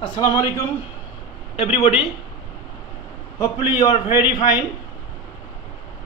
Assalamu alaikum everybody. Hopefully you are very fine.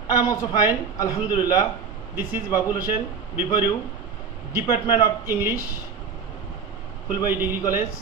I am also fine, alhamdulillah. This is Babul Hussain before you, Department of English, Fulbari Degree College,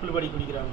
Fulbari Kurigram.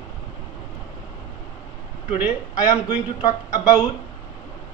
Today I am going to talk about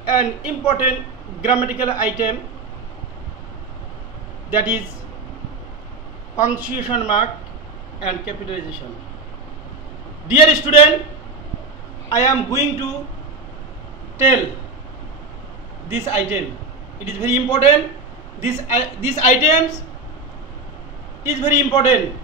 an important grammatical item, that is punctuation mark and capitalization. Dear student, I am going to tell this item. It is very important. These items is very important.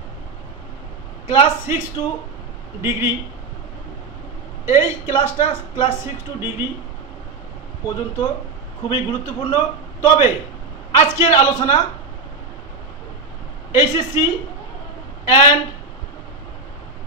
Class 6 to degree. এই ক্লাসটা class 6 two degree পর্যন্ত খুবই গুরুত্বপূর্ণ। তবে আজকের আলোচনা HSC and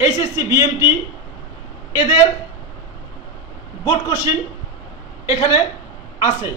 HSC BMT এদের board question এখানে আছে।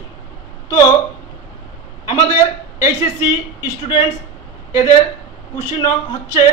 তো আমাদের এইচএসসি স্টুডেন্টস এদের কোশ্চেন হচ্ছে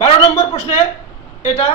12 নম্বর প্রশ্নে। এটা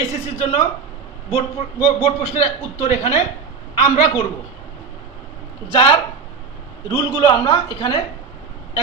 এইচএসসির জন্য বোর্ড প্রশ্নের উত্তর এখানে আমরা করব, যার রুলগুলো আমরা এখানে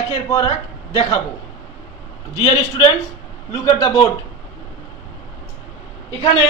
একের পর এক দেখাবো। Dear students, look at the board. এখানে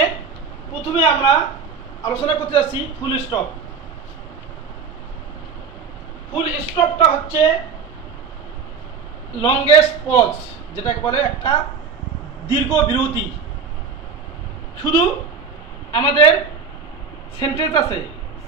প্রথমে আমরা আলোচনা করতে যাচ্ছি ফুল স্টপ। ফুল স্টপটা হচ্ছে লংগেস্ট পজ, যেটাকে বলে একটা দীর্ঘ বিরতি। শুধু আমাদের সেন্টেন্স আছে,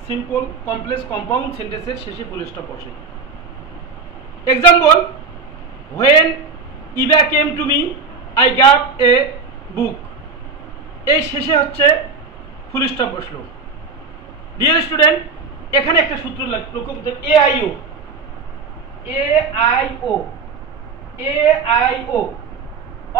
সিম্পল, কমপ্লেক্স, কম্পাউন্ড সেন্টেন্সের শেষে ফুল স্টপ বসে। Example, when Eva came to me I gave a book. এই শেষে হচ্ছে ফুল স্টপ বসলো। ডিয়ার স্টুডেন্ট, এখানে একটা সূত্র লক্ষ্য করতে, AIO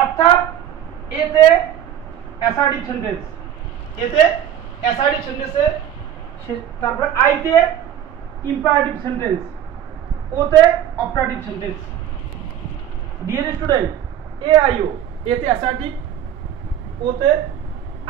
অর্থাৎ এতে অ্যাসার্টিভ সেন্টেন্স, তারপরে আইতে ইম্পারেটিভ সেন্টেন্স, ওতে operative sentence. Dear student, AIO এতে অ্যাসার্টিভ, ওতে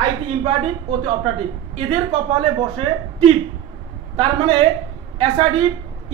আইতে ইম্পারেটিভ, ওতে অপারেটিভ। এদের কপালে বসে টিপ। তার মানে অ্যাসার্টিভ,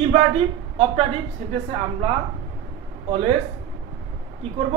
ইম্পারেটিভ, অপারেটিভ সেন্টেন্সে আমরা অলওয়েজ কি করব,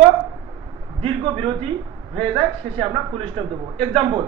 দীর্ঘ বিরতি হয়ে যায়, শেষে আমরা ফুল স্টপ দেবো। Example,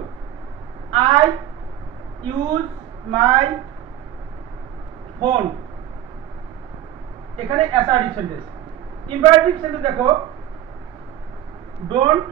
I use my phone. এখানে অ্যাসার্টিভ সেন্টেন্স। ইম্পারেটিভ সেন্টেন্স দেখো, don't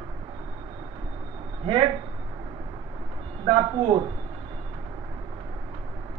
hate the poor.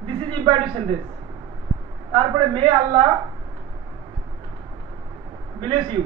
This is imperative sentence. তারপরে মে আল্লাহ ব্লেস ইউ।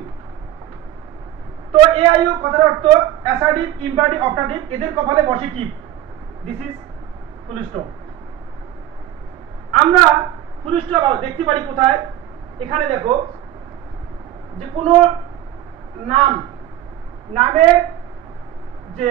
তো AIO কথার অর্থ অ্যাসার্টিভ, ইম্পারেটিভ, অপারেটিভ, এদের কপালে বসে টিপ। This is full stop. আমরা ফুল স্টপ দেখতে পারি কোথায়? এখানে দেখো, যে কোনো নামের যে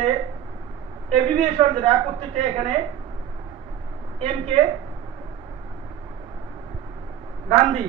এব্রিভিয়েশন, যেটা প্রত্যেকটা এখানে MK গান্ধী,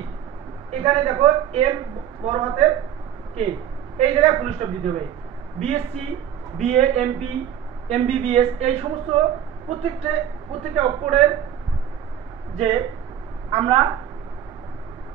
এখানে দেখো M বড় হাতের K, এই জায়গায় ফুল স্টপ দিতে হবে। BSc, BA, MP, MBBS, এই সমস্ত প্রত্যেকটা অক্ষরের যে আমরা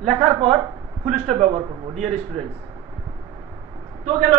লেখার পর ফুল স্টপ ব্যবহার করব। ডিয়ার স্টুডেন্টস, তো গেল,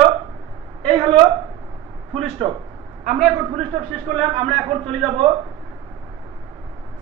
এই হলো ফুল স্টপ। আমরা এখন ফুল স্টপ শেষ করলাম। আমরা এখন চলে যাব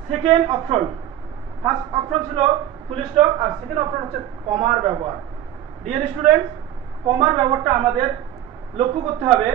সেকেন্ড অপশন। ফার্স্ট অপশন ছিল ফুল স্টপ, আর সেকেন্ড অপশন হচ্ছে কমার ব্যবহার। ডিয়ার স্টুডেন্টস, কমার ব্যবহারটা আমাদের লক্ষ্য করতে হবে।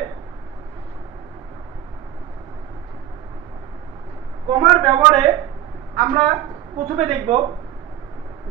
কমার ব্যবহারে আমরা প্রথমে দেখব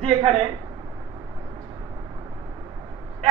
যে এখানে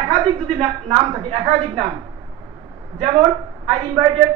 একাধিক যদি নাম থাকে, একাধিক নাম, যেমন I invited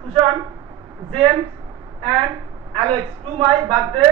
Susan, James and Alex to my birthday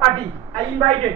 party. I invited,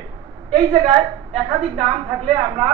এই জায়গায় একাধিক নাম থাকলে আমরা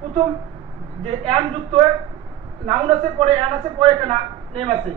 প্রথম যে এন যুক্ত নাউন আছে, পরে এন আছে, পরে একটা নেম আছে,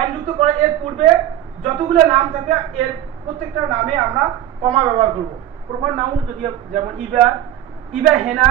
এন যুক্ত করে এর পূর্বে যতগুলো নাম থাকবে এর প্রত্যেকটা নামে আমরা কমা ব্যবহার করব। প্রপার নাউন যদি যেমন Iba, Hena,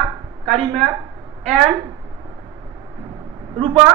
Karima, and Rupa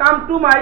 come to my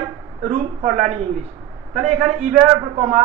room for learning English. তাহলে এখানে ইভের পরে কমা,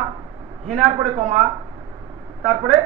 হেনার পরে কমা, তারপরে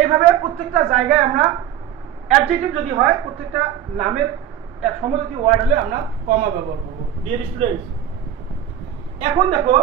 এইভাবে প্রত্যেকটা জায়গায় আমরা অ্যাডজেক্টিভ যদি হয় প্রত্যেকটা নামের সমজাতীয় ওয়ার্ড হলে আমরা কমা ব্যবহার করব। ডিয়ার স্টুডেন্টস, এখন দেখো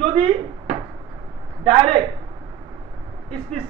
যদি ডাইরেক্ট স্পিচ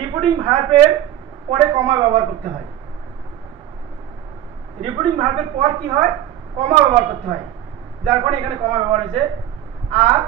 রিপোর্টিং ভার্বের পরে কমা ব্যবহার করতে হয়, রিপোর্টিং ভার্বের পর কি হয়, কমা ব্যবহার করতে হয়, যার কারণে এখানে কমা ব্যবহার হয়েছে। আর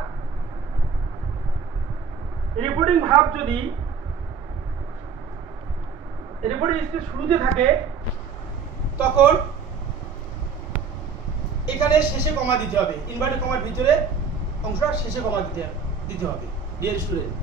রিপোর্টিং ভার্ব যদি রিপোর্টিং স্পিচ শুরুতে থাকে তখন এখানে শেষে কমা দিতে হবে, ইনভার্টেড কমার ভিতরে অংশটা শেষে কমা দিতে হবে। ডিয়ার স্টুডেন্ট,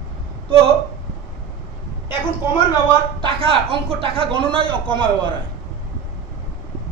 তো এখন কমার ব্যবহার টাকা, অঙ্ক টাকা গণনায় কমা ব্যবহার হয়,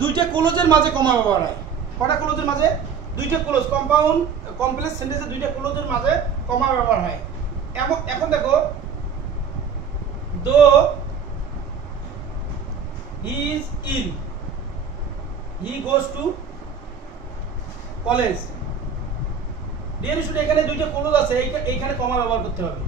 দুইটা ক্লোজের মাঝে কমা ব্যবহার হয়। কটা ক্লোজের মাঝে? দুইটা ক্লোজ, কম্পাউন্ড কমপ্লেক্স সেন্টেন্সে দুইটা ক্লোজের মাঝে কমা ব্যবহার হয়। এখন দেখো, though he is ill, he goes to college. Dear student, এখানে দুইটা ক্লোজ আছে, এইখানে কমা ব্যবহার করতে হবে।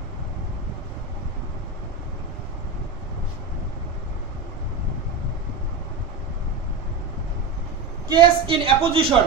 Case in apposition,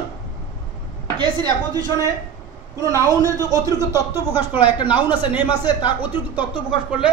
case in অ্যাপোজিশনে কোনো নাউনের যে অতিরিক্ত তথ্য প্রকাশ করা, একটা নাউন আছে, নেম আছে, তার অতিরিক্ত তথ্য প্রকাশ করলে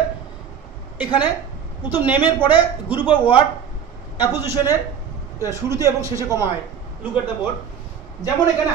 এখানে প্রথম নেমের পরে গ্রুপ অফ ওয়ার্ড অ্যাপোজিশনের শুরুতে এবং শেষে কমা হয়। Look at the board. যেমন এখানে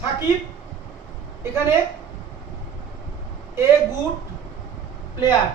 সাকিব, এখানে এ গুড প্লেয়ার,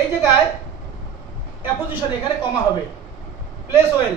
এই জায়গায় অ্যাপোজিশন এখানে কমা হবে। প্লেস ওয়েল,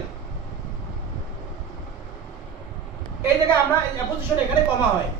এই জায়গায় আমরা অ্যাপোজিশন এখানে কমা হয়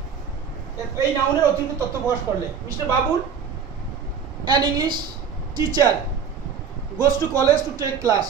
এই নাউনের অতিরিক্ত তথ্য প্রকাশ করলে। Mister Babul an English teacher goes to college to take class,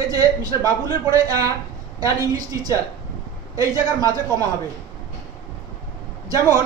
এই যে মিস্টার বাবুলের পরে অ্যান ইংলিশ টিচার, এই জায়গার মাঝে কমা হবে। যেমন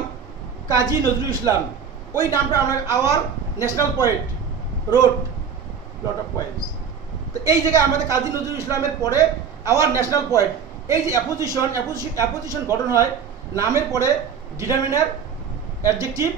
কাজী নজরুল ইসলাম, ওই নামটা আমরা our national poet road lot of poems, তো এই জায়গায় আমাদের কাজী নজরুল ইসলামের পরে আওয়ার ন্যাশনাল পোয়েট, এই যে অ্যাপোজিশন গঠন হয় নামের পরে ডিটারমিনার, অ্যাডজেক্টিভ,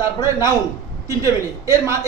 তারপরে নাউন, তিনটে মিলে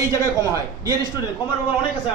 এই জায়গায় কমা হয়। ডিয়ার স্টুডেন্ট, কমার ব্যবহার অনেক আছে,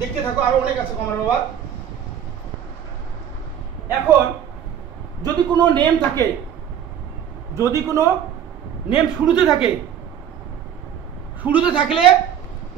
দেখতে থাকো, আরো অনেক আছে কমার ব্যবহার। এখন যদি কোনো নেম থাকে, যদি কোনো নেম শুরুতে থাকে, শুরুতে থাকলে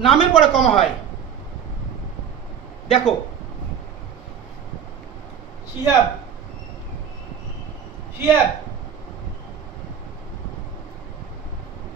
নামের পরে কমা হয়। দেখো শিহাব, শিহাব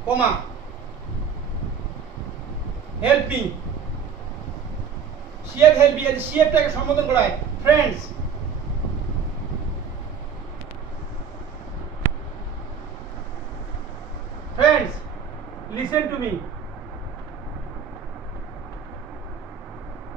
কমা, হেল্পিং, শিহাব হেল্পিং, শিহাবটাকে সম্বোধন করা হয় friends. Friends listen to me,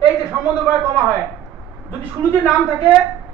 এই যে সম্বোধন করা কমা হয়। যদি শুরুতে নাম থাকে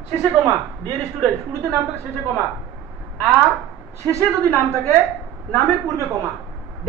শেষে কমা, ডিয়ার স্টুডেন্ট, শুরুতে নাম থাকে শেষে কমা, আর শেষে যদি নাম থাকে নামের পূর্বে কমা।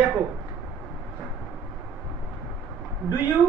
দেখো, do you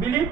believe,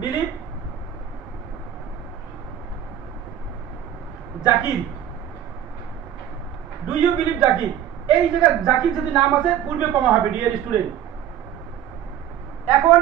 believe Zakir, do you believe Zakir, এই জায়গায় জাকির যদি নাম আছে পূর্বে কমা হবে। ডিয়ার স্টুডেন্ট, এখন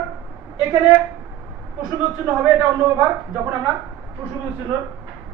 এখানে প্রশ্নবোধক চিহ্ন হবে, এটা অন্য ব্যবহার, যখন আমরা প্রশ্নবোধক চিহ্ন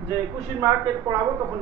যে কোশ্চেন মার্ক পড়াবো তখন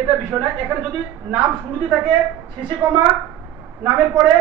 এটা বিষয় না। এখানে যদি নাম শুরুতে থাকে শেষে কমা নামের পরে,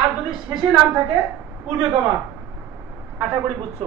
আর যদি শেষে নাম থাকে পূর্বে কমা। আশা করি বুঝছো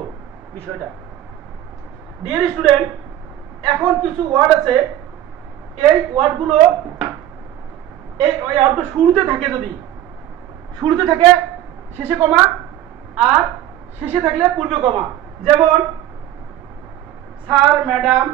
বিষয়টা। ডিয়ার স্টুডেন্ট, এখন কিছু ওয়ার্ড আছে, এই ওয়ার্ডগুলো এই ওয়ার্ডটা শুরুতে থাকে, যদি শুরুতে থাকে শেষে কমা, আর শেষে থাকলে পূর্বে কমা। যেমন sir, madam,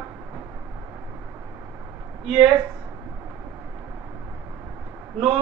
yes, no,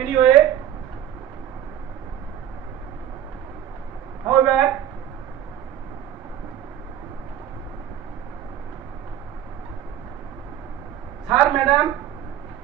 anyway, however, sir, madam,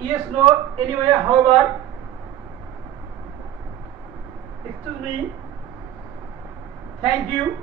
yes, no, anyway, however, excuse me, thank you,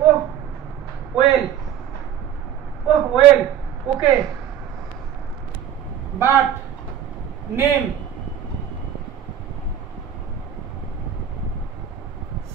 oh, well, okay, but name,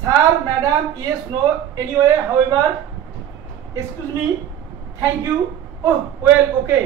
sir, madam, yes, no, anyway, however, excuse me, thank you, oh, well, okay,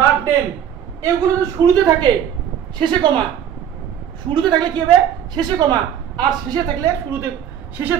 but name, এগুলো তো শুরুতে থাকে শেষে কমা, শুরুতে থাকলে কি হবে শেষে কমা, আর শেষে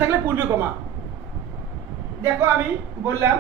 থাকলে পূর্বে কমা। দেখো আমি বললাম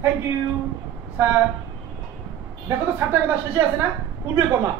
থ্যাংক ইউ স্যার, দেখো তো স্যারটার কথা শেষে আছে না, পূর্বে কমা।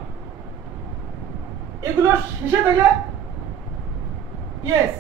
এগুলো শেষে থাকলে ইয়েস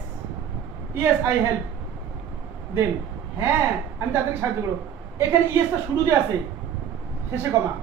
আই হেল্প দেম, হ্যাঁ আমি তাদেরকে সাহায্য করব। এখানে ইয়েসটা শুরুতে আছে শেষে কমা।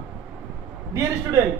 ডিয়ার স্টুডেন্ট,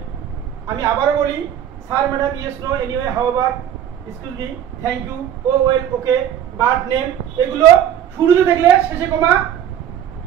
আমি আবারও বলি, sir, madam, yes, no, anyway, however, excuse me, thank you, oh, well, okay, but, name, এগুলো শুরুতে থাকলে শেষে কমা,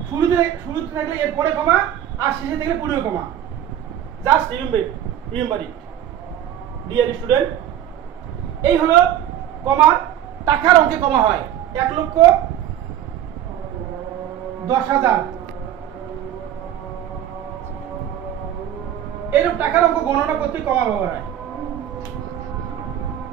শুরুতে থাকলে এর পরে কমা, আর শেষে থাকলে পূর্বে comma. Just remember it. Dear student, এই হলো কমা। টাকার অঙ্কে কমা হয় 1,10,000। এরকম টাকার অঙ্ক গণনা করতে কমা ব্যবহার হয়।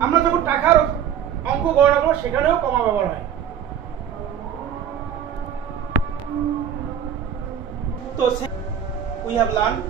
আমরা যখন টাকার অঙ্ক গণনা করবো সেখানেও কমা ব্যবহার হয়। তো we have learned,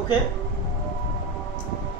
okay,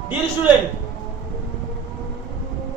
dear student,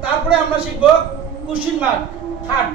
তারপরে আমরা শিখব কোশ্চেন মার্ক। থার্ড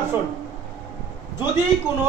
অপশন, যদি কোনো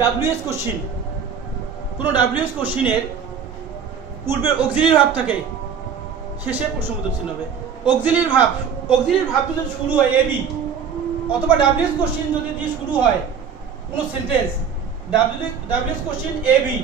ডাব্লিউএস কোশ্চেনের পূর্বে অক্সিলিয়ারি ভার্ব থাকে, শেষে প্রশ্নবোধক চিহ্ন হবে। অক্সিলিয়ারি ভার্ব যদি শুরু হয় এবি, অথবা ডাব্লিউএস কোশ্চেন যদি দিয়ে শুরু হয় কোনো সেন্টেন্স, ডাব্লিউএস কোশ্চেন এবি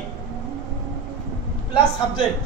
প্লাস সাবজেক্ট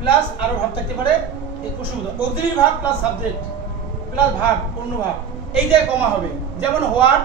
প্লাস আরো ভার্ব থাকতে পারে, এই প্রশ্নবোধক। Auxiliary verb plus subject plus verb, অন্য ভার্ব, এই জায়গায় কমা হবে। যেমন what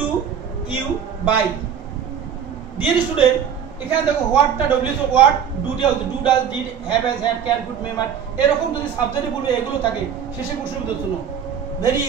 do you buy. Dear student, এখানে দেখো হোয়াটটা WS, what, do does, did, have, has, had, can, could, may, might, এরকম যদি সাবজেক্টে পড়বে এগুলো থাকে, শেষে প্রশ্নবোধক চিহ্ন। Very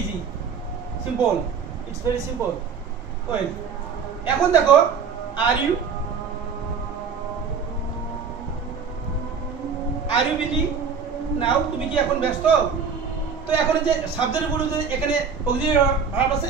easy, simple, it's very simple. Well, এখন দেখো আর ইউ বিজি নাও, তুমি কি এখন ব্যস্ত? তো এখন যে সাবজেক্টে বলবো যে এখানে অক্সিলিয়ারি ভার্ব আছে,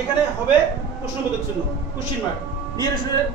এখানে হবে প্রশ্নবোধক চিহ্ন, question mark. Dear student,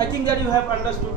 I think that you have understood.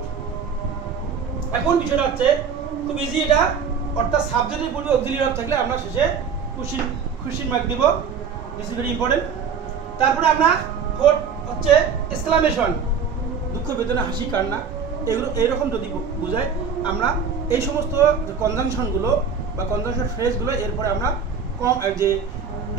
এখন বিষয়টা হচ্ছে খুব ইজি এটা, অর্থাৎ সাবজেক্টের পূর্বে অক্সিলিয়ারি ভার্ব থাকলে আমরা শেষে কোশ্চেন মার্ক দিব। This is very important. তারপরে আমরা ফোর্থ হচ্ছে এক্সক্লামেশন, দুঃখ, বেদনা, হাসি, কান্না, এগুলো এইরকম যদি বোঝায়, আমরা এই সমস্ত কনজাংশনগুলো বা কনজাংশন ফ্রেজগুলো এরপরে আমরা যে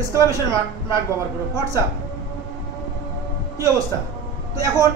এক্সক্লামেশন মার্ক ব্যবহার করব। হোয়াটসঅ্যাপ, কি অবস্থা? তো এখন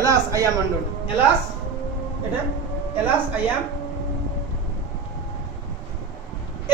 alas I am undone, alas I am,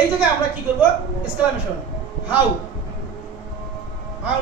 এই জায়গায় আমরা কি করব? Exclamation. How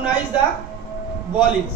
nice the ball is.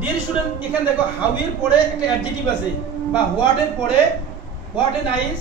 Dear student, এখানে দেখো হাউ এর পরে একটা অ্যাডজেক্টিভ আছে, বা হোয়াট এর পরে what a nice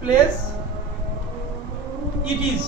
place it is.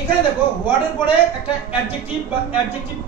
এখানে দেখো হোয়াট এর পরে একটা অ্যাডজেক্টিভ বা অ্যাডজেক্টিভ,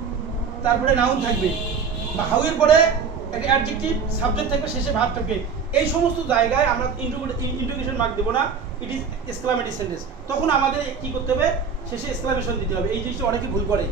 তারপরে নাউন থাকবে, বা হাউ এর পরে একটা অ্যাডজেক্টিভ, সাবজেক্ট থাকবে, শেষে ভার্ব থাকবে। এই সমস্ত জায়গায় আমরা ইন্টিগ্রেশন মার্ক দেব না, ইট ইজ এক্সক্লামেটরি সেন্টেন্স। তখন আমাদের কি করতে হবে? শেষে এক্সক্লামেশন দিতে হবে। এই জিনিসটা অনেকে ভুল করে।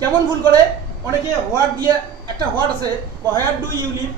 কেমন ভুল করে? অনেকে হোয়াট দিয়ে একটা হোয়াট আছে, where do you live,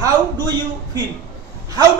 how do you feel, how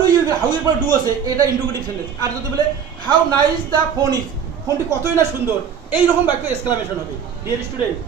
এর পরে ডু আছে, এটা ইন্টিগ্রেটিভ সেন্টেন্স। আর যদি বলে how nice the phone is, ফোনটি কতই না সুন্দর, এইরকম বাক্য এক্সক্লামেশন হবে। ডিয়ার স্টুডেন্ট,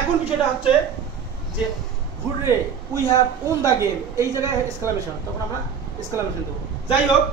এখন বিষয়টা হচ্ছে যে hurray we have won the game, এই জায়গায় এক্সক্লামেশন, তখন আমরা এক্সক্লামেশন দেবো। যাই হোক,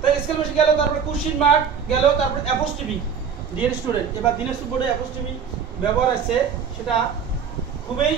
তাই এক্সক্লামেশন গেল, তারপরে কোশ্চেন মার্ক গেল, তারপরে অ্যাপোস্ট্রফি। ডিয়ার স্টুডেন্ট, এবার দিনাজপুর বোর্ডে অ্যাপোস্ট্রফি ব্যবহার আছে, সেটা খুবই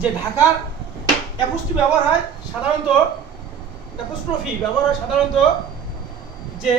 যে ঢাকার অ্যাপোস্ট্রফি ব্যবহার হয় সাধারণত, অ্যাপোস্ট্রফি ব্যবহার হয় সাধারণত যে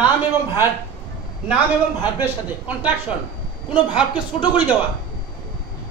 নাম এবং ভার্বের সাথে কন্ট্রাকশন, কোনো ভার্বকে ছোট করে দেওয়া,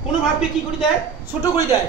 কোনো ভার্বকে কি করে দেয়, ছোট করে দেয়।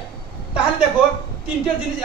তাহলে দেখো তিনটে জিনিস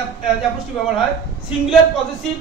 অ্যাপোস্ট্রফি ব্যবহার হয়। Singular positive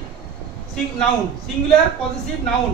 noun, singular positive noun,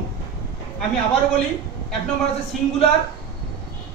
আমি আবারও বলি, এক নম্বর আছে সিঙ্গুলার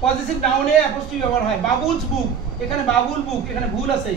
পজিটিভ নাউনে অ্যাপোস্ট্রফি ব্যবহার হয়। বাবুলস বুক, এখানে বাবুল বুক, এখানে ভুল আছে।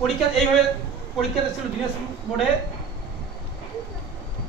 পরীক্ষা এইভাবে পরীক্ষাতে ছিল দিনাজপুর বোর্ডে,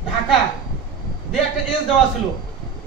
ঢাকা দিয়ে একটা এস দেওয়া ছিল,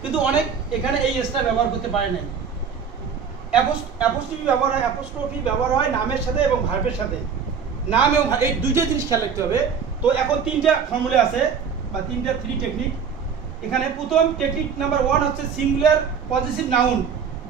কিন্তু অনেক এখানে এই এসটা ব্যবহার করতে পারে নাই। অ্যাপোস্ট্রফি ব্যবহার হয়, অ্যাপোস্ট্রফি ব্যবহার হয় নামের সাথে এবং ভার্বের সাথে। নাম এবং এই দুইটা জিনিস খেয়াল রাখতে হবে। তো এখন তিনটা ফর্মুলা আছে বা তিনটা 3 টেকনিক। এখানে প্রথম টেকনিক নাম্বার 1 হচ্ছে সিঙ্গুলার পজিটিভ নাউন।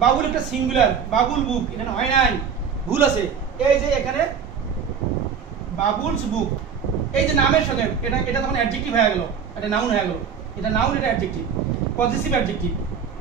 বাবুল একটা সিঙ্গুলার, বাবুল বুক, এখানে হয় নাই, ভুল আছে। এই যে এখানে বাবুলস বুক, এই যে নামের সাথে এটা তখন অ্যাডজেক্টিভ হয়ে গেল, এটা নাউন হয়ে গেল। এটা নাউন, এটা অ্যাডজেক্টিভ, পজিটিভ অ্যাডজেক্টিভ।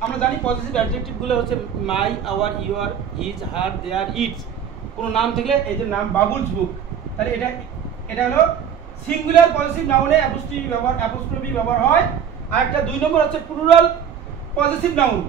আমরা জানি পজিটিভ অ্যাডজেক্টিভগুলো হচ্ছে my, our, your, his, her, their, its. কোনো নাম থাকলে এই যে নাম বাবুলস বুক, তাহলে এটা হলো সিঙ্গুলার পজিটিভ নাউনে অ্যাপোস্ট্রফি ব্যবহার হয়। আর একটা 2 নম্বর হচ্ছে প্লুরাল পজিটিভ নাউন।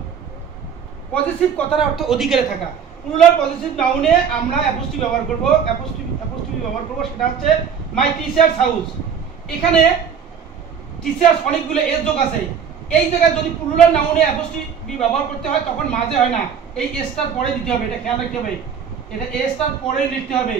পজিটিভ কথার অর্থ অধিকারে থাকা। প্লুরাল পজিটিভ নাউনে আমরা অ্যাপোস্ট্রফি ব্যবহার করব, অ্যাপোস্ট্রফি ব্যবহার করব, সেটা হচ্ছে মাই টিচার্স হাউস। এখানে টিচার্স অনেকগুলো এস যোগ আছে। এই জায়গায় যদি প্লুরাল নাউনে অ্যাপোস্ট্রফি ব্যবহার করতে হয় তখন মাঝে হয় না, এই এসটার পরে দিতে হবে, এটা খেয়াল রাখতে হবে। এটা এসটার পরে লিখতে হবে।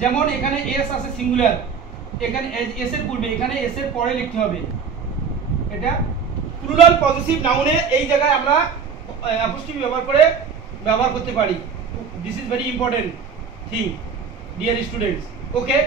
যেমন এখানে এস আছে সিঙ্গুলার, এখানে এস এর পূর্বে, এখানে এস এর পরে লিখতে হবে। এটা প্লুরাল পজিটিভ নাউনে এই জায়গায় আমরা অ্যাপোস্ট্রফি ব্যবহার করতে পারি। This is very important thing dear students. Okay,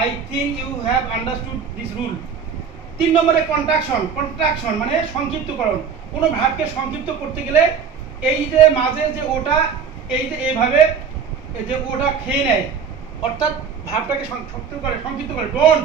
I think you have understood this rule. 3 নম্বরে কন্ট্রাকশন মানে সংক্ষিপ্তকরণ। কোনো ভার্বকে সংক্ষিপ্ত করতে গেলে এই যে মাঝে যে ওটা, এই যে এইভাবে যে ওটা খেয়ে নেয়, অর্থাৎ ভার্বটাকে সংক্ষিপ্ত করে। ডোন্ট,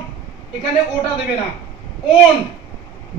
এখানে ওটা দেবে না, ওন,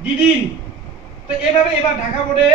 ডিডিন। তো এভাবে এবার ঢাকা বোর্ডে,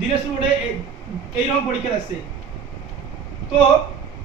দিনাজপুর বোর্ডে এইরকম পরীক্ষা আসছে, তো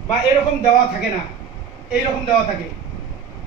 বা এরকম দেওয়া থাকে না, এইরকম দেওয়া থাকে,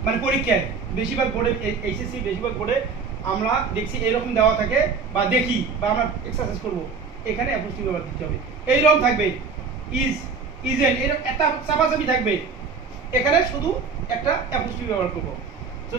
মানে পরীক্ষায় বেশিরভাগ বোর্ডে, এইচএসসি বেশিরভাগ বোর্ডে আমরা দেখছি এরকম দেওয়া থাকে, বা দেখি বা আমরা এক্সারসাইজ করবো, এখানে অ্যাপোস্ট্রফি ব্যবহার দিতে হবে। এইরকম থাকবে, ইজ, ইজেন, এরকম একটা চাপাচাপি থাকবে, এখানে শুধু একটা অ্যাপোস্ট্রফি ব্যবহার করবো। তো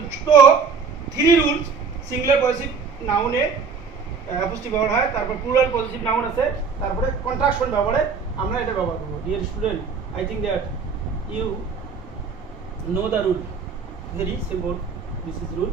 3 রুলস, সিঙ্গুলার পজিটিভ নাউনে অ্যাপোস্ট্রফি ব্যবহার হয়, তারপর প্লুরাল পজিটিভ নাউন আছে, তারপরে কন্ট্রাকশন ব্যবহারে আমরা এটা ব্যবহার করবো। Dear student, I think that you know the rule, very simple, this is rule.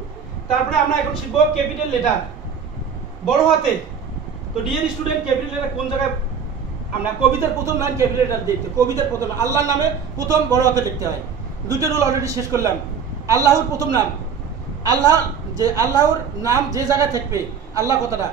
তারপরে আমরা এখন শিখবো ক্যাপিটাল লেটার, বড় হাতের। তো ডিয়ার স্টুডেন্ট, ক্যাপিটাল লেটার কোন জায়গায়, আমরা কবিতার প্রথম লাইন ক্যাপিটাল লেটার দেখতে, কবিতার প্রথম আল্লাহর নামে প্রথম বড় হাতে লিখতে হয়। 2টা রুল অলরেডি শেষ করলাম। আল্লাহর প্রথম নাম, আল্লাহর নাম যে জায়গায় থাকবে, আল্লাহ কথাটা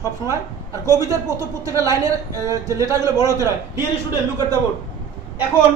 সবসময়, আর কবিতার প্রত্যেকটা লাইনের যে লেটারগুলো বড় হতে হয়। Dear student, look at the board. এখন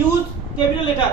ইউজ ক্যাপিটাল লেটার।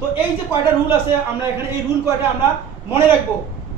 তো এই যে কয়টা রুল আছে, আমরা এখানে এই রুল কয়টা আমরা মনে রাখবো।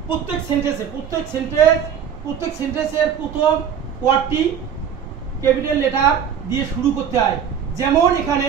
প্রত্যেক সেন্টেন্সের প্রথম ওয়ার্ডটি ক্যাপিটাল লেটার দিয়ে শুরু করতে হয়। যেমন এখানে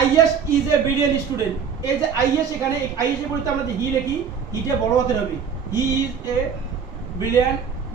is is a brilliant student, এই যে আইএস, এখানে আইএস এর পরিবর্তে আমরা যে হি লিখি, হিটা বড় হাতের হবে, he is a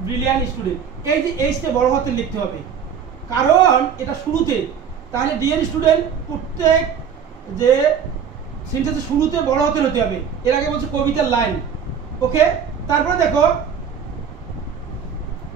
brilliant student. এই যে এইচটা বড় হাতের লিখতে হবে, কারণ এটা শুরুতে। তাহলে ডিয়ার স্টুডেন্ট, প্রত্যেক যে সেন্টেন্সের শুরুতে বড় হাতের হতে হবে। এর আগে বলছে কবিতার লাইন। ওকে, তারপরে দেখো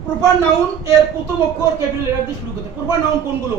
প্রপার নাউন এর প্রথম অক্ষর ক্যাপিটাল লেটার দিয়ে শুরু করতে। প্রপার নাউন কোনগুলো,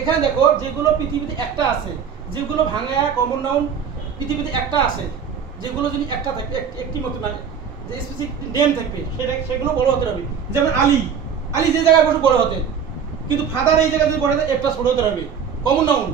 এখানে দেখো যেগুলো পৃথিবীতে একটা আছে, যেগুলো ভাঙা কমন নাউন পৃথিবীতে একটা আছে, যেগুলো যদি একটা থাকবে, একটি মতো মানে যে স্পেসিফিক নেম থাকবে, সেগুলো বড় হতে হবে। যেমন আলী, আলী যে জায়গায় বসে বড় হতে, কিন্তু ফাদার এই জায়গায় যদি বড় হতে, একটা ছোট হতে হবে, common noun.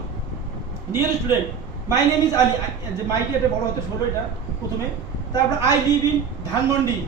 Dear student, my name is Ali, যে মাইটি এটা বড় হতে ছোট, এটা প্রথমে। তারপর I live in Dhanmondi,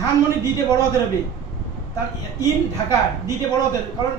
Dhanmondi দিতে বড় হতে হবে। তার ইন ঢাকা, দিতে বড় হতে, কারণ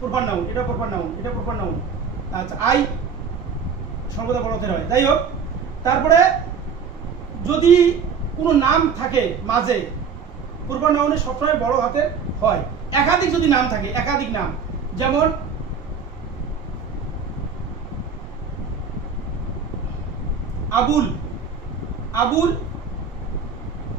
প্রপার নাউন, এটা প্রপার নাউন, এটা প্রপার নাউন। আচ্ছা, আই সর্বদা বড় হতে হয়। যাই হোক, তারপরে যদি কোনো নাম থাকে মাঝে, প্রপার নাউনে সবসময় বড় হাতে হয়। একাধিক যদি নাম থাকে, একাধিক নাম, যেমন আবুল আবুল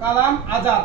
কালাম আজাদ।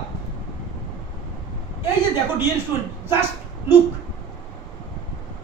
এই যে দেখো ডিয়ার স্টুডেন্ট, জাস্ট লুক,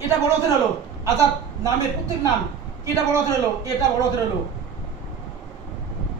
এটা বড় হাতের হলো আজাদ নামের প্রত্যেক নাম, এটা বড় হাতের হলো, এটা বড় হাতের হলো,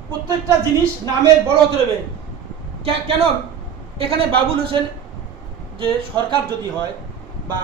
প্রত্যেকটা জিনিস নামের বড় হাতের হবে। কেন এখানে বাবুল হোসেন যে সরকার যদি হয় বা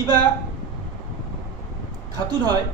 ইবা খাতুন হয়,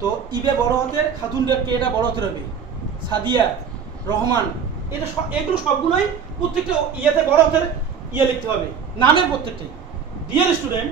তো ইবে বড় হাতের, খাতুনকে এটা বড় হাতের হবে, সাদিয়া রহমান, এটা এগুলো সবগুলোই প্রত্যেকটা ইয়েতে বড় হাতের ইয়ে লিখতে হবে, নামের প্রত্যেকটাই। ডিয়ার স্টুডেন্ট,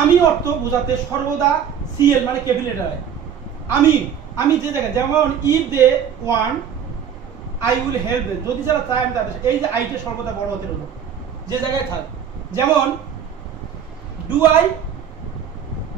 আমি অর্থ বোঝাতে সর্বদা সিএল মানে ক্যাপিটাল লেটার হয়। আমি যে জায়গায়, যেমন if they want I will help them, যদি যারা চায় আমি তাদের, এই যে আইটা সর্বদা বড় হাতের হলো যে জায়গায় থাক। যেমন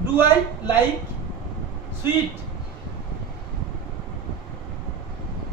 ডু আই লাইক সুইট,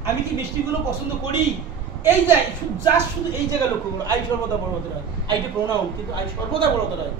আমি কি মিষ্টিগুলো পছন্দ করি, এই যে জাস্ট শুধু এই জায়গায় লক্ষ্য করো, আই সর্বদা বড় হতে হয়, আইটি প্রোনাউন কিন্তু আই সর্বদা বড় হতে হয়।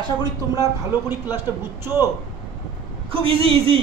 আশা করি তোমরা ভালো করে ক্লাসটা বুঝছো, খুব easy,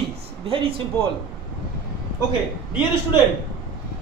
very simple. Okay dear student,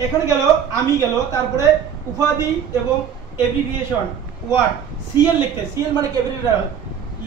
এখানে গেল আমি গেল, তারপরে উপাধি এবং এব্রিভিয়েশন ওয়ার্ড সিএল লিখতে, সিএল মানে ক্যাপিটাল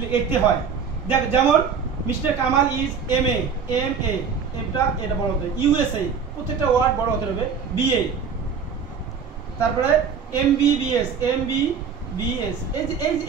লিখতে হয়। দেখ যেমন মিস্টার কামাল ইজ এমএ, এটা বড় হতে, ইউএসএ প্রত্যেকটা ওয়ার্ড বড় হতে হবে, বিএ, তারপরে এমবিবিএস,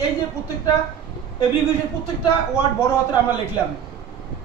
এই যে প্রত্যেকটা এব্রিভিয়েশন, প্রত্যেকটা ওয়ার্ড বড় হাতের আমরা লিখলাম।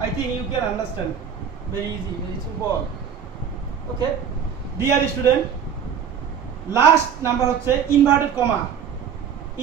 I think you can understand, very easy, very simple. Okay dear student, last number হচ্ছে ইনভার্টেড কমা।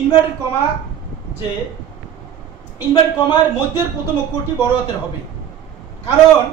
ইনভার্টেড কমা, যে ইনভার্টেড কমার মধ্যের প্রথম অক্ষরটি বড় হাতের হবে, কারণ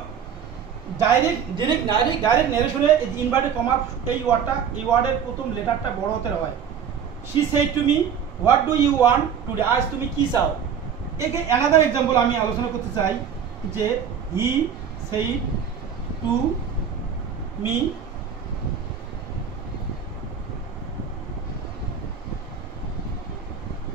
ডাইরেক্ট ন্যারেশনে ইনভার্টেড কমা এই ওয়ার্ডের প্রথম লেটারটা বড় হাতের হয়। She said to me what do you want today, আজ তুমি কি চাও। একে অ্যানাদার এক্সাম্পল আমি আলোচনা করতে চাই, যে he said to me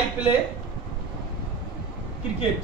I play cricket।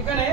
এখানে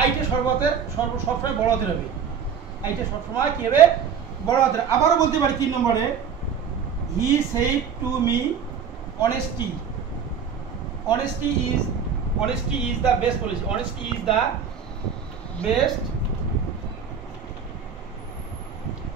আইটা সবসময় বড় হাতের হবে, আইটা সবসময় কি হবে, বড় হাতের। আবারও বলতে পারি 3 নম্বরে, he said to me honesty is the best policy, honesty is the best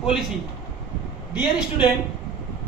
policy. Dear student,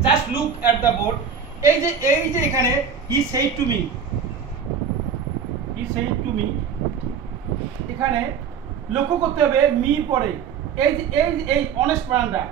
just look at the board, এই যে এখানে হি সেড টু মি, এখানে লক্ষ্য করতে হবে মির পরে এই অনেস্ট প্রাণটা,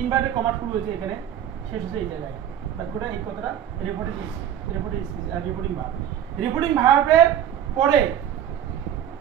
ইনভার্টেড কমা শুরু হয়েছে এখানে, শেষ হচ্ছে এই জায়গায়, বাক্যটা এই কথাটা রিপোর্টিং ভার্বের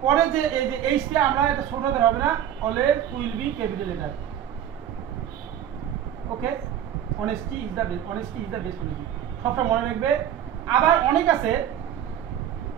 পরে যে এই যে এইচটা আমরা এটা ছোট হাতের হবে না, always will be capital letter. Okay, honesty is the best policy, সবটা মনে রাখবে। আবার অনেক আছে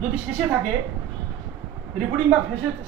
যদি শেষে থাকে, রিপোর্টিং বা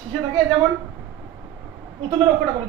শেষে থাকে, যেমন প্রথমের অক্ষরটা বলে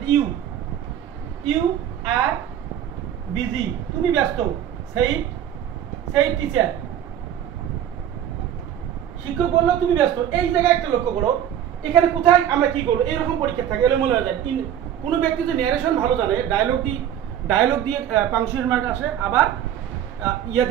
ইউ আর বিজি, তুমি ব্যস্ত, সেই টিচার, শিক্ষক বললো তুমি ব্যস্ত, এই জায়গায় একটা লক্ষ্য করো। এখানে কোথায় আমরা কি করবো, এইরকম পরীক্ষা থাকে, এলোমেলো হয়ে যায়। কোনো ব্যক্তি যদি ন্যারেশন ভালো জানে, ডায়লগ দিয়ে পাংচুয়েশন মার্ক আসে, আবার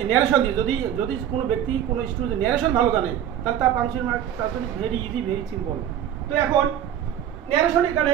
ন্যারেশন দিয়ে যদি কোনো ব্যক্তি কোনো স্টুডেন্ট ন্যারেশন ভালো জানে, তাহলে তার পাংচুয়েশন মার্ক তার জন্য ভেরি ইজি, ভেরি সিম্পল। তো এখন ন্যারেশন এখানে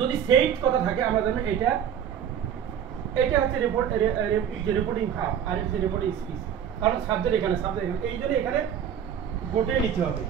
যদি সেইট কথা থাকে, আমরা জানি এটা হচ্ছে রিপোর্টিং ভার্ব, আর হচ্ছে রিপোর্টিং স্পিচ, কারণ সাবজেক্ট এখানে, এই জন্য এখানে গোটে নিতে হবে।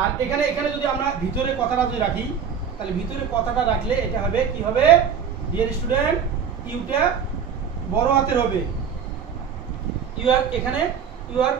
আর এখানে যদি আমরা ভিতরে কথাটা যদি রাখি, তাহলে ভিতরে কথাটা রাখলে এটা হবে কি হবে, ডিয়ার স্টুডেন্ট, ইউটা বড় হাতের হবে, এখানে ইউ আর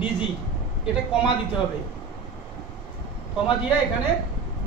বিজি, এটা কমা দিতে হবে, কমা দিয়ে এখানে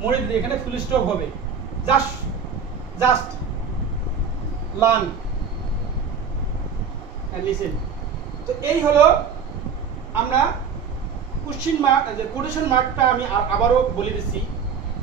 মরে দিতে, এখানে ফুল স্টপ হবে, জাস্ট লার্ন এন্ড লিসেন। তো এই হলো আমরা কোশ্চেন মার্ক, যে কোটেশন মার্কটা আমি আবারও বলে দিচ্ছি।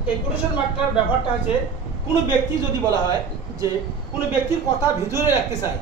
এই কোটেশন মার্কটার ব্যাপারটা হচ্ছে, কোনো ব্যক্তি যদি বলা হয় যে কোনো ব্যক্তির কথা ভিতরে রাখতে চায়,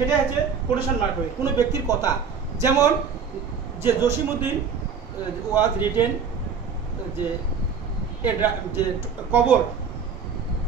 সেটা হচ্ছে কোটেশন মার্ক হবে কোনো ব্যক্তির কথা। যেমন যে জসিমউদ্দিন ওয়াজ রিটেন যে যে কবর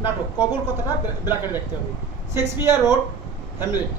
নাটক, কবর কথাটা ব্র্যাকেটে রাখতে হবে। শেক্সপিয়ার রোড হ্যামলেট,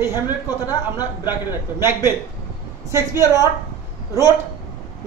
এই হ্যামলেট কথাটা আমরা ব্র্যাকেটে রাখতে হবে। ম্যাকবেথ, শেক্সপিয়ার রোড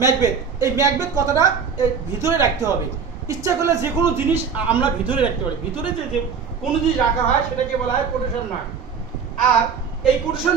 ম্যাকবেথ, এই ম্যাকবেথ কথাটা ভিতরে রাখতে হবে। ইচ্ছা করলে যে কোনো জিনিস আমরা ভিতরে রাখতে পারি। ভিতরে যে কোনো জিনিস রাখা হয় সেটাকে বলা হয় কোটেশন মার্ক। আর এই কোটেশন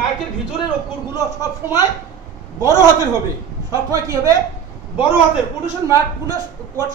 মার্কের ভিতরের অক্ষরগুলো সবসময় বড় হাতের হবে। সবসময় কি হবে? বড় হাতের। কোটেশন মার্কগুলো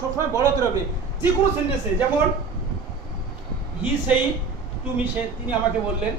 সবসময় বড় হাতের হবে যে কোনো সেন্টেন্সে। যেমন হি সেই তুমি, সে তিনি আমাকে বললেন।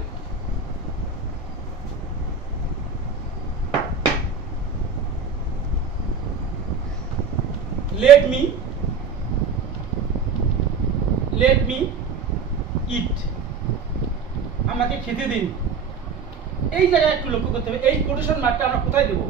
লেট মি ইট, আমাকে খেতে দিন। এই জায়গায় একটু লক্ষ্য করতে হবে এই কোটেশন মার্কটা আমরা কোথায় দেবো।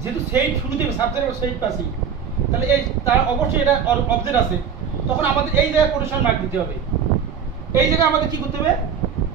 যেহেতু সেইট শুরু দেবে, সাবজেক্ট সেইট পাসি, তাহলে এই তার অবশ্যই এটা অবজেক্ট আছে, তখন আমাদের এই জায়গায় কোটেশন মার্ক দিতে হবে। এই জায়গায় আমাদের কি করতে হবে?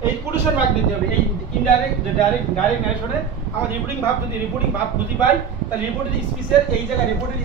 এই কোটেশন মার্ক দিতে হবে। এই ইনডাইরেক্ট ডাইরেক্ট ন্যারেশনে আমাদের রিপোর্টিং ভাব, যদি রিপোর্টিং ভাব খুঁজে পাই তাহলে রিপোর্টেড স্পিচের এই জায়গায় রিপোর্টেড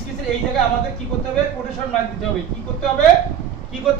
স্পিচের এই জায়গায় আমাদের কি করতে হবে? কোটেশন মার্ক দিতে হবে। কি করতে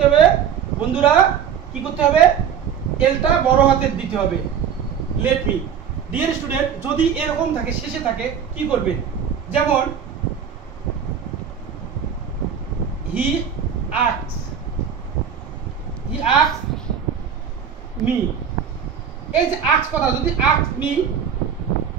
হবে বন্ধুরা? কি করতে হবে? এলটা বড় হাতের দিতে হবে। Let me. ডিয়ার স্টুডেন্ট, যদি এরকম থাকে শেষে থাকে কি করবে? যেমন হি আস্কস মি, এই যে আস্ক কথা, যদি আস্ক মি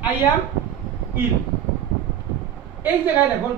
আই অ্যাম ইল, এই জায়গায় দেখুন,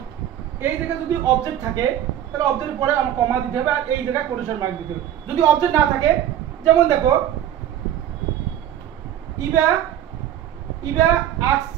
এই জায়গায় যদি অবজেক্ট থাকে তাহলে অবজেক্টের পরে আমরা কমা দিতে হবে, আর এই জায়গায় কোটেশন মার্ক দিতে হবে। যদি অবজেক্ট না থাকে, যেমন দেখো Eva asks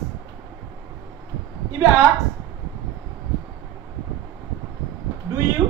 do you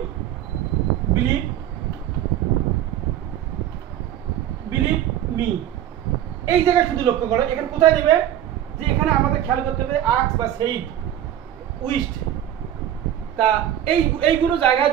believe me, এই জায়গায় শুধু লক্ষ্য করো এখানে কোথায় দেবে, যে এখানে আমাদের খেয়াল করতে হবে আস্ক বা সেইড উইস্ট, তা এইগুলো জায়গায়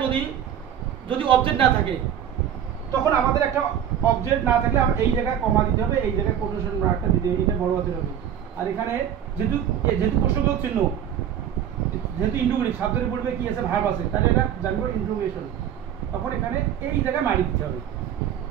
যদি অবজেক্ট না থাকে, তখন আমাদের একটা অবজেক্ট না থাকলে এই জায়গায় কমা দিতে হবে, এই জায়গায় কোটেশন মার্কটা দিতে হবে, এটা বড় হাতের হবে। আর এখানে যেহেতু প্রশ্নবোধক চিহ্ন, যেহেতু ইন্ট্রোগেটিভ, শব্দের পূর্বে কি আছে? ভার্ব আছে, তাহলে এটা জানবো ইন্ট্রোগেশন, তখন এখানে এই জায়গায় মারি দিতে হবে।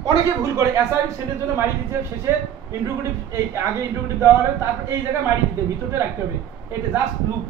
অনেকে ভুল করে অ্যাসাইড সেন্টেন্সের জন্য মারি দিতে শেষে ইন্ট্রোগেটিভ, এই আগে ইন্ট্রোগেটিভ দেওয়া হলে তারপর এই জায়গায় মারি দিতে হবে, ভিতরটা রাখতে হবে। এটা just look,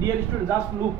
dear student, just look.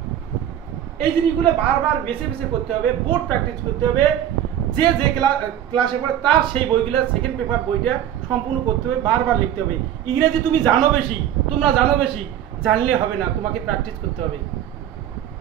এই জিনিসগুলো বারবার বেছে করতে হবে, বোর্ড প্র্যাকটিস করতে হবে। যে ক্লাসে পড়ে তার সেই বইগুলো সেকেন্ড পেপার বইটা সম্পূর্ণ করতে হবে, বারবার লিখতে হবে। ইংরেজি তুমি জানো বেশি, তোমরা জানো বেশি, জানলে হবে না, তোমাকে প্র্যাকটিস করতে হবে।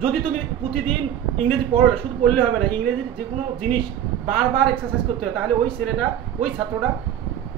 যদি তুমি প্রতিদিন ইংরেজি পড়ো, শুধু পড়লে হবে না, ইংরেজির যে কোনো জিনিস বারবার এক্সারসাইজ করতে হবে, তাহলে ওই ছেলেটা, ওই ছাত্রটা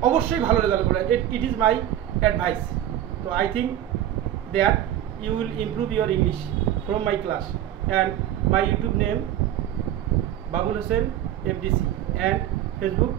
অবশ্যই ভালো রেজাল্ট করবে। It is my advice. তো I think that you will improve your English from my class, and my YouTube name Babul Hussain FDC and Facebook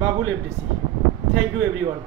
Babul FDC. Thank you everyone.